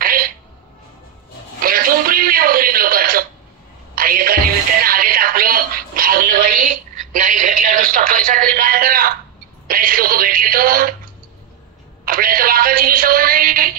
आणि मनातून प्रेम आहे गरीब लोकांचं. आणि एका निमित्ताने आलेच आपलं भागलं बाई, नाही भेटला नुसता पैसा तरी काय करा, नाहीच लोक भेटले तर आपल्याला तर वाकाची सवय नाही,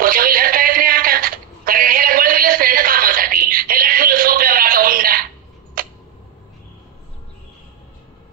पोचावी धरता येत नाही आता, कारण ह्याला वळविलंच नाही ना कामासाठी, ह्याला ठेवलं सोप्यावर आता हुंडा,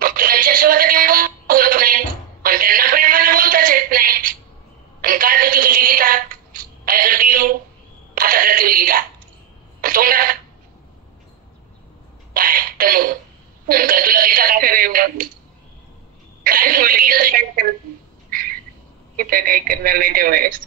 मग त्यांच्याशिवाय तर बोलत नाही आणि त्यांना प्रेमाने बोलताच येत नाही. आणि काय करते तुझी गीता, काय करते तू आता, करते गीता तोंडा काय तर मग तुला गीता काय करणार नाही त्यावेळेस.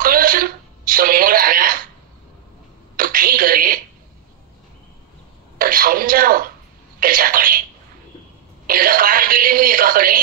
खरंच समोर आला तो ठीक आहे तर धावून जावं त्याच्याकडे. एकदा काय गेले मी एकाकडे,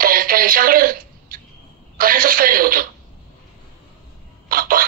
त्यांच्याकडे करायचंच काही नव्हतं, बाप्पा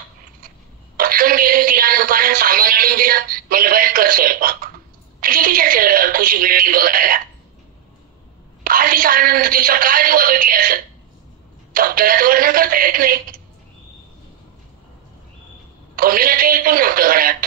पटकन गेले, तिला दुकानात सामान आणून दिला, मला बाहेर कर स्वयंपाक. किती तिच्या चेहऱ्यावर खुशी भेटली बघायला, काय तिचा आनंद, तिचा काय दिवा भेटली असं शब्दात वर्णन करता येत नाही. कोणीला तेल पण नव्हतं घरात,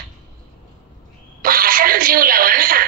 मग हसायला जीव लावा ना,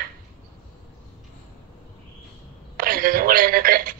वळण करते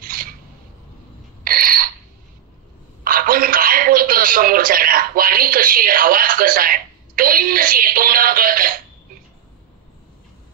कळतं समोरच्याला, वाणी कशी आहे, आवाज कसा आहे, टोनिंग कशी आहे, तोंडावर कळतात.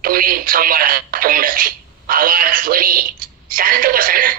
टोनिंग सांभाळा, तोंडाची आवाज, ध्वनी शांत बसा ना.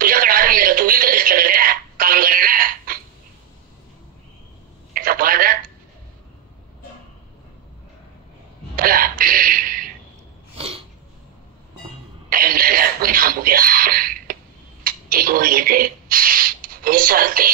तुझ्याकडे आलं म्हणजे तू विकत दिसलं का त्या कामगाराला त्याचा बाजार. चला टाइम झाला, आपण थांबूया. एक गोळी येते हे चालते.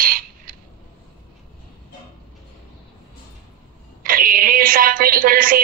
येणे सात्विक रसे,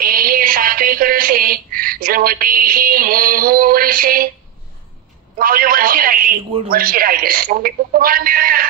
येणे सात्विक रसे, जवतीही मोह वर्षे. माऊली वर्षी राहिली, वर्षी राहिली. तुम्हाला मिळाला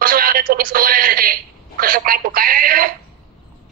कसं वागायचं, कसं बोलायचं, ते कसं काय तू काय राहिलं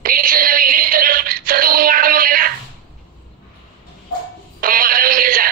नित्य नवीन नित्य सतगुण वाटून गेला घ्यायचा.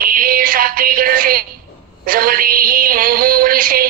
येणे सात्विक रसे, जवतीही मोह वर्षे,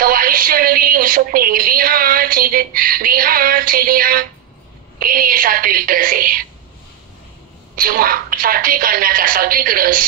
तवायुष्य नदी उसते देहाचे देहा. येणे सात्विक रसे. जेव्हा सात्विक अन्नाचा सात्विक रस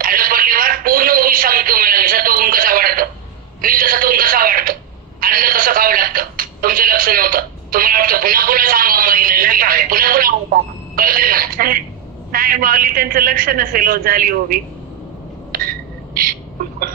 खायला पडल्यावर पूर्ण ओवी सांगतो मला मी सत्वगुण कसा वाढतं, नित्य सत्वगुण कसा वाढतं, अन्न कसं खावं लागतं. तुमचं लक्ष नव्हतं. तुम्हाला वाटतं पुन्हा पुन्हा सांगा महिन्याला, पुन्हा पुन्हा कळते ना. नाही माऊली त्यांचं लक्ष नसेल झाली ओवी.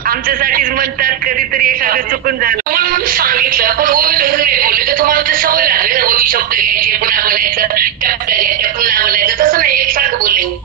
आमच्यासाठीच म्हणतात कधीतरी एखादं चुकून झालं म्हणून सांगितलं. पण ओवी कसं नाही बोलले तर तुम्हाला ते सवय लागली ना. ओवी शब्द घ्यायचे, पुन्हा बोलायचं, टप्प्या घ्यायच्या, पुन्हा बोलायचं. तसं नाही एकसारखं बोलले मी.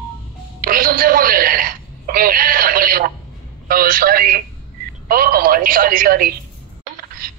तुम्ही तुमचा गोंधळ झाला. हो सॉरी. हो कमाल सॉरी.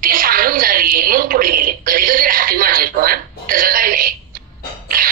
ते सांगून झाली मग पुढे गेले. कधी कधी राहते माझे पण तसं काही नाही.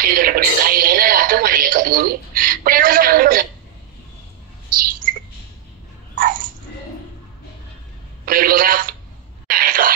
ते गडबडीत घाई घायला राहतं माझी एखादी ओवी, पण एवढं सांगून झालं. बघा ऐका.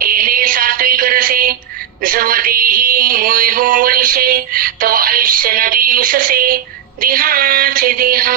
येणे सात्विक रसे, जवदेही मोह वर्षे, तव आयुष्य नदी उससे देहाचे देहा.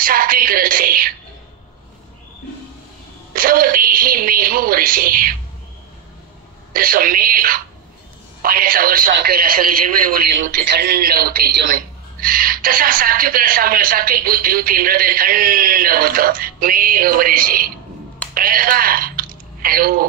सात्विक रसे, जवदेही मेह वर्षे. जसं मेघ पाण्याचा वर्षाव केला, सगळी जमीन ओली होती, थंड होते जमीन. तसा सात्विक रसामुळे सात्विक बुद्धी होती, हृदय थंड होत. मेघ वर्षे. कळलं का? हॅलो,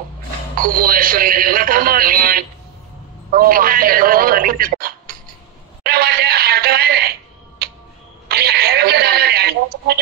खूप सुंदर बरं का मन. आणि 18 जाणार आहे.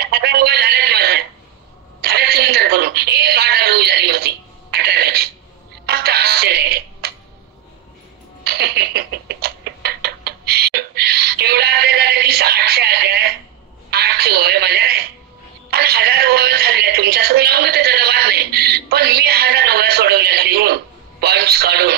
18 वय झालेच माझ्या झाल्या चिंतन करून 1,000 रोज झाली होती 18ची. फक्त आश्चर्य एवढा अध्याय झाले की 800 अध्याय 8चे वय माझ्या नाही. पण 1000 वय झाले तुमच्या सगळं लावून त्याचा जबाब नाही. पण मी 1000 वय सोडवल्या लिहून पॉइंट्स काढून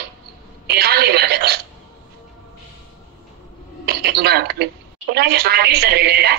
हे खाली माझ्याकडे आधीच झालेला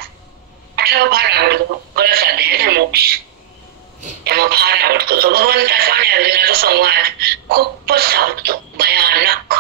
18 फार आवडतो. कळस अध्याय मोक्ष तेव्हा फार आवडतो. तो भगवंताचा आणि अर्जुनाचा संवाद खूपच आवडतो. भयानक.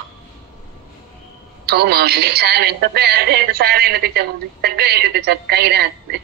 हो मावशी छान आहे. सगळे अध्याय सार आहे ना त्याच्यामध्ये, सगळं येते त्याच्यात, काही राहत नाही.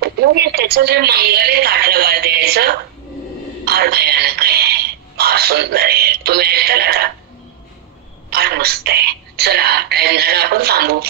त्याचं जे मंगल आहे 18 अध्यायाचं फार भयानक आहे, फार सुंदर आहे. तुम्ही ऐकताल आता, फार मस्त आहे. चला टाइम झाला, आपण थांबू.